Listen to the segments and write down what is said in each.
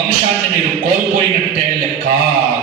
వంశాన్ని మీరు కోల్పోయినట్టే లెక్క.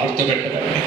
గుర్తుపెట్టుకోండి,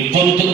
ఇవ్వద్దు.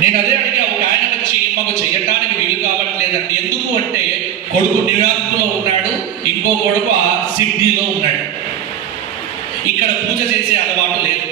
నేను అదే అడిగా, ఒక ఆయన వచ్చి మాకు చేయటానికి వీలు కావట్లేదండి. ఎందుకు అంటే కొడుకు న్యూయార్క్లో ఉన్నాడు, ఇంకో కొడుకు సిడ్నీలో ఉన్నాడు. ఇక్కడ పూజ చేసే అలవాటు లేదు,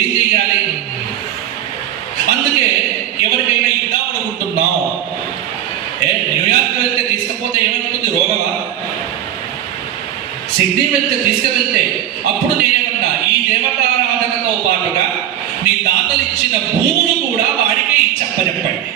ఏం చెయ్యాలి? అందుకే ఎవరికైనా ఇద్దామనుకుంటున్నాం. న్యూయార్క్ వెళ్తే తీసుకపోతే ఏమవుతుంది? రోగమా? సిడ్నీ వెళ్తే తీసుకువెళ్తే అప్పుడు నేనేమన్నా, ఈ దేవతారాధనతో పాటుగా మీ తాతలు ఇచ్చిన భూములు కూడా వాడికే ఇచ్చప్పచెప్పండి.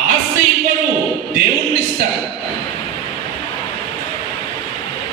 ఆస్తి ఇవ్వరు, దేవుణ్ణి ఇస్తారు.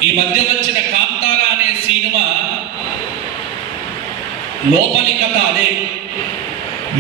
ఈ మధ్య వచ్చిన కాంతారా అనే సినిమా లోపలి కథ అదే.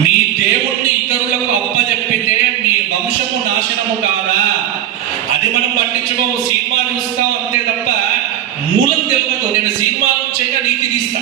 మీ దేవుణ్ణి ఇతరులకు అప్పచెప్పితే మీ వంశము నాశనము కాదా? అది మనం పట్టించుకోము, సినిమా చూస్తాం అంతే తప్ప మూలం తెలియదు. నేను సినిమా నుంచైనా నీతి తీస్తా.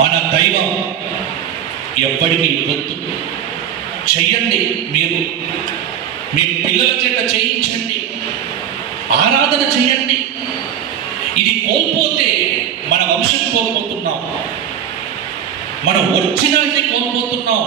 మన దైవం ఎవ్వడికి ఇవ్వద్దు. చెయ్యండి, మీరు మీ పిల్లల చేత చేయించండి, ఆరాధన చేయండి. ఇది కోల్పోతే మన వంశం కోల్పోతున్నాం, మన ఒరిజినాలిటీ కోల్పోతున్నాం.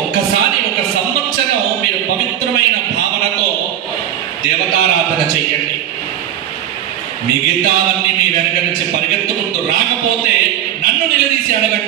ఒక్కసారి ఒక సంవత్సరం మీరు పవిత్రమైన భావనతో దేవతారాధన చెయ్యండి. మిగతావన్నీ మీ వెనక నుంచి పరిగెత్తుకుంటూ రాకపోతే నన్ను నిలదీసి అడగండి.